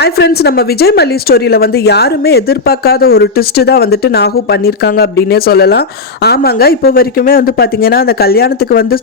Hi friends, நம்ம விஜய் மல்லி ஸ்டோரியில் வந்து யாருமே எதிர்பார்க்காத ஒரு ட்விஸ்ட் தான் வந்துட்டு நாகு பண்ணியிருக்காங்க அப்படின்னே சொல்லலாம். ஆமாங்க, இப்போ வரைக்குமே வந்து பார்த்தீங்கன்னா அந்த கல்யாணத்துக்கு வந்து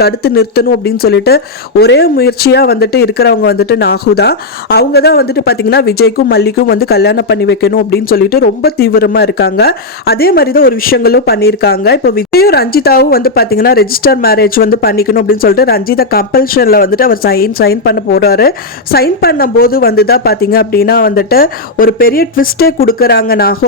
தடுத்து நிறுத்தணும் அப்படின்னு சொல்லிட்டு ஒரே முயற்சியாக வந்துட்டு இருக்கிறவங்க வந்துட்டு நாகு தான். அவங்க தான் வந்துட்டு பார்த்தீங்கன்னா விஜய்க்கும் மல்லிக்கும் வந்து கல்யாணம் பண்ணி வைக்கணும் அப்படின்னு சொல்லிட்டு ரொம்ப தீவிரமாக இருக்காங்க. அதே மாதிரி தான் ஒரு விஷயங்களும் பண்ணியிருக்காங்க. இப்போ விஜயும் ரஞ்சிதாவும் வந்து பார்த்தீங்கன்னா ரெஜிஸ்டர் மேரேஜ் வந்து பண்ணிக்கணும் அப்படின்னு சொல்லிட்டு ரஞ்சிதா கம்பல்ஷனில் வந்துட்டு அவர் சைன் பண்ண போகிறாரு. சைன் பண்ணும்போது வந்து தான் பார்த்தீங்க அப்படின்னா வந்துட்டு ஒரு பெரிய ட்விஸ்டே கொடுக்குறாங்க நாகு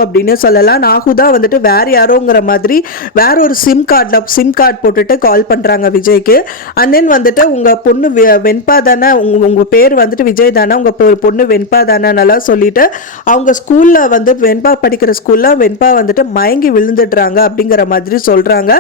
அப்படின்னு சொல்லலாம். நாகு தான் வந்துட்டு வேற யாரோங்கிற மாதிரி வேற ஒரு சிம் கார்டு போட்டுட்டு கால் பண்றாங்க விஜய்க்கு. அண்ட் தென் வந்துட்டு உங்க பொண்ணு வெண்பா தானே, உங்க பேர் வந்துட்டு விஜய் தானே, உங்க பொண்ணு வெண்பா தானே சொல்லிட்டு அவங்க ஸ்கூல்ல வந்து வெண்பா படிக்கிற ஸ்கூல்ல வெண்பா வந்துட்டு மயங்கி விழுந்துடுறாங்க அப்படிங்கிற மாதிரி சொல்றாங்க.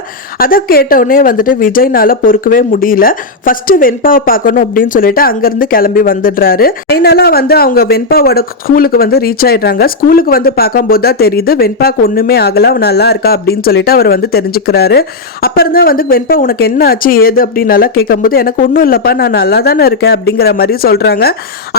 அதை கேட்டவுடனே வந்துட்டு விஜய்னால பொறுக்கவே முடியல. ஃபர்ஸ்ட் வெண்பாவை பார்க்கணும் அப்படின்னு சொல்லிட்டு அங்கிருந்து கிளம்பி வந்துடுறாரு. ஃபைனலா வந்து அவங்க வெண்பாவோட ஸ்கூலுக்கு வந்து ரீச் ஆயிடுறாங்க. ஸ்கூலுக்கு வந்து பார்க்கும்போது தான் தெரியுது வெண்பாக்கு ஒண்ணுமே ஆகல, அவன் நல்லா இருக்கா அப்படின்னு சொல்லிட்டு அவர் வந்து தெரிஞ்சுக்கிறாரு. அப்புறம் தான் வந்து வெண்பா உனக்கு என்ன ஆச்சு ஏது அப்படின்னு நல்லா கேட்கும்போது எனக்கு ஒன்றும் இல்லப்பா, நான் நல்லா தானே இருக்கேன் அப்படிங்கிற மாதிரி சொல்றாங்க.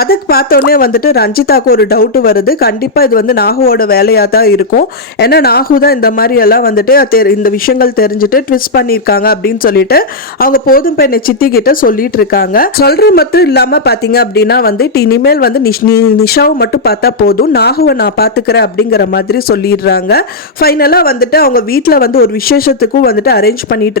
அதுக்கு பார்த்தோன்னே வந்துட்டு ரஞ்சிதாக்கு ஒரு டவுட் வருது. கண்டிப்பா இது வந்து நாகுவோட வேலையா தான் இருக்கும். ஏன்னா நாகு தான் இந்த மாதிரி எல்லாம் வந்துட்டு இந்த விஷயங்கள் தெரிஞ்சுட்டு ட்விஸ்ட் பண்ணியிருக்காங்க அப்படின்னு சொல்லிட்டு அவங்க போதும் பெண்ணை சித்தி கிட்ட சொல்லிட்டு இருக்காங்க. சொல்றது மட்டும் இல்லாம பாத்தீங்க அப்படின்னா வந்து இனிமேல் வந்து நிஷாவை மட்டும் பார்த்தா போதும், நாகுவை நான் பார்த்துக்கிறேன் அப்படிங்கிற மாதிரி சொல்லிடுறாங்க. ஃபைனலாக வந்துட்டு அவங்க வீட்டில் வந்து ஒரு விசேஷத்துக்கும் வந்துட்டு அரேஞ்ச் பண்ணிட்டு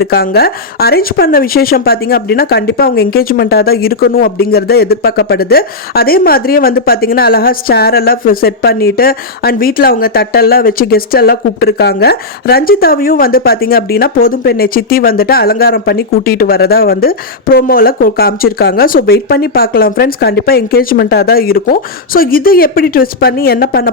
இருக்காங்க. அரேஞ்ச் பண்ண விசேஷம் பார்த்தீங்க அப்படின்னா கண்டிப்பாக அவங்க என்கேஜ்மெண்ட்டாக தான் இருக்கணும் அப்படிங்கிறத எதிர்பார்க்கப்படுது. அதே மாதிரியே வந்து பார்த்தீங்கன்னா அழகா சேர் எல்லாம் செட் பண்ணிட்டு அண்ட் வீட்டில் அவங்க தட்டெல்லாம் வச்சு கெஸ்ட் எல்லாம் கூப்பிட்டுருக்காங்க. ரஞ்சிதாவையும் வந்து பார்த்தீங்க அப்படின்னா போதும் பெண்ணை சித்தி வந்துட்டு அலங்காரம் பண்ணி கூட்டிட்டு வரதா வந்து ப்ரோமோவில் காமிச்சிருக்காங்க. ஸோ வெயிட் பண்ணி பார்க்கலாம் ஃப்ரெண்ட்ஸ், கண்டிப்பாக என்கேஜ்மெண்ட்டாக தான் இருக்கும். ஸோ இது எப்படி ட்விஸ்ட் பண்ணி என்ன பண்ண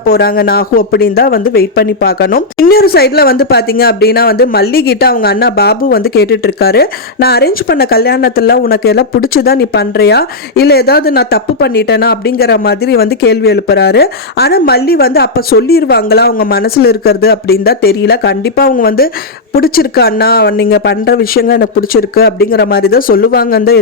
போறாங்க நாகு அப்படின்னு தான் வந்து வெயிட் பண்ணி பார்க்கணும். இன்னொரு சைட்ல வந்து பாத்தீங்க அப்படின்னா வந்து மல்லி கிட்ட அவங்க அண்ணா பாபு வந்து கேட்டுட்டு இருக்காரு, நான் அரேஞ்ச் பண்ண கல்யாணத்துல உனக்கு எல்லாம் பிடிச்சுதான் நீ பண்றியா இல்ல ஏதாவது நான் தப்பு பண்ணிட்டேனா அப்படிங்கிற மாதிரி வந்து கேள்வி எழுப்புறாரு. ஆனா மல்லி வந்து அப்ப சொல்லிடுவாங்களா அவங்க மனசுல இருக்கிறது அப்படின்னு தான் தெரியல. கண்டிப்பா அவங்க வந்து பிடிச்சிருக்கு அண்ணா, நீங்க பண்ற விஷயங்கள் எனக்கு பிடிச்சிருக்கு அப்படிங்கிற மாதிரி தான் சொல்லுவாங்கன்னு தான்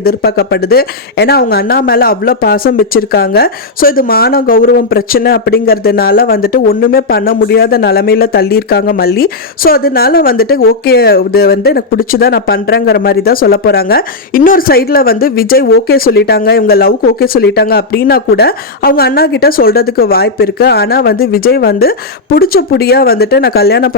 எதிர்பார்க்கப்படுது. ஏன்னா அவங்க அண்ணா மேல அவ்வளோ பாசம் வச்சிருக்காங்க. ஸோ இது மான கௌரவம் பிரச்சனை அப்படிங்கிறதுனால வந்துட்டு ஒண்ணுமே பண்ண முடியாத நிலைமையில தள்ளியிருக்காங்க மல்லி. ஸோ அதனால வந்துட்டு ஓகே இது வந்து எனக்கு பிடிச்சுதான் நான் பண்றேங்கிற மாதிரி தான் சொல்ல போறாங்க. இன்னொரு சைட்ல வந்து விஜய் ஓகே சொல்லிட்டாங்க, இவங்க லவ்க்கு ஓகே சொல்லிட்டாங்க அப்படின்னா கூட அவங்க அண்ணா கிட்ட சொல்றதுக்கு வாய்ப்பு இருக்கு. ஆனா வந்து விஜய் வந்து பிடிச்ச புடியா வந்துட்டு நான் கல்யாணம்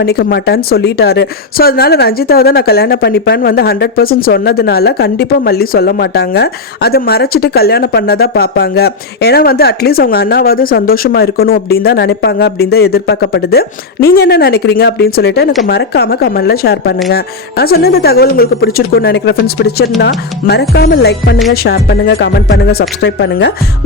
பண்ணிக்க மாட்டேன்னு சொல்லிட்டாரு. ஸோ அதனால ரஞ்சிதாவை தான் நான் கல்யாணம் பண்ணிப்பேன்னு வந்து 100% சொன்னதுனால கண்டிப்பா மல்லி சொல்ல மாட்டாங்க. அதை மறைச்சிட்டு கல்யாணம் பண்ணதான் பார்ப்பாங்க. ஏன்னா வந்து அட்லீஸ்ட் அவங்க அண்ணாவது சந்தோஷமா இருக்கணும் அப்படின்னு தான் நினைப்பாங்க அப்படின்னு தான் எதிர்பார்க்கப்படுது. நீங்க என்ன நினைக்கிறீங்க அப்படின்னு சொல்லிட்டு எனக்கு மறக்காம கமெண்ட்ல ஷேர் பண்ணுங்க. நான் சொன்ன இந்த தகவல் உங்களுக்கு பிடிச்சிருக்கும்னு நினைக்கிறேன் ஃப்ரெண்ட்ஸ். பிடிச்சிருந்தா மறக்காம லைக் பண்ணுங்க, ஷேர் பண்ணுங்க, கமெண்ட் பண்ணுங்க, சப்ஸ்கிரைப் பண்ணுங்க.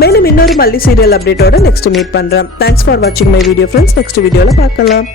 மேலும் இன்னொரு மல்லி சீரியல் அப்டேட்டோட நெக்ஸ்ட் மீட் பண்றேன். தேங்க்ஸ் ஃபார் வாட்சிங் மை வீடியோ ஃப்ரெண்ட்ஸ். நெக்ஸ்ட் வீடியோல பார்க்கலாம்.